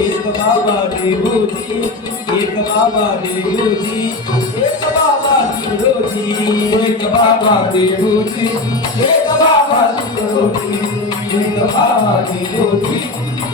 एक बाबा देवजी, एक बाबा देवजी, एक बाबा देवजी, एक बाबा देवजी, एक बाबा देवजी, एक बाबा देवजी,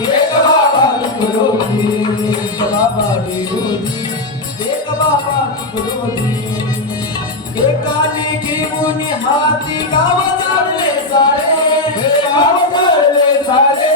एक बाबा देवजी, एक बाबा देवजी, एक बाबा देवजी. एकाने घेऊन हाती गाव चढले सारे, गाव चढले सारे,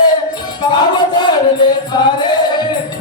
गाव चढले सारे.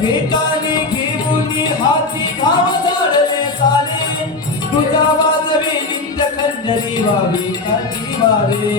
एकाने घेऊन हाती गाव चढले सारे. तुझा वाजवी नित्य खंजरी वावी कांती वारे,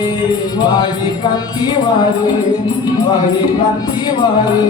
वारी कांती वारे, वारी कांती वारे.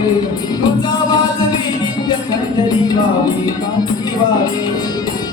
तुझा वाजवी नित्य खंजरी वावी कांती वारे.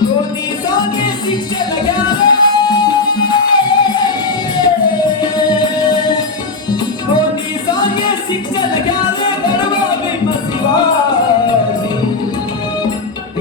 दोन्ही साने शिक्षण घ्यावे, दोन्ही साने शिक्षण घ्यावे गरबावी मसिवारी.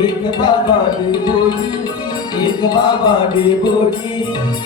एक बाबा देवजी, एक बाबा देवजी,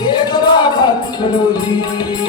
एक बाबा तुकडोजी,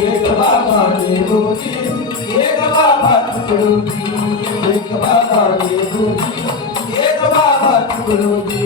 एक बाबा देवजी, एक बाबा तुकडोजी, एक बाबा देवजी, एक बाबा तुकडोजी,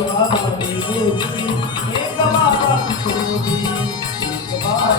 बाबा देवजी, एक बाबा तुकडोजी, एक बाबा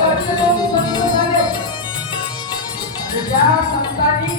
ज्या संतांनी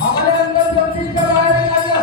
आम्हाला रंगल जगदीशच्या बाहेर काढलं,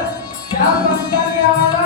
त्या संतांनी आम्हाला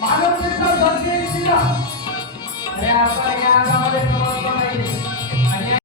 मानवतेचा संदेश दिला. अरे आता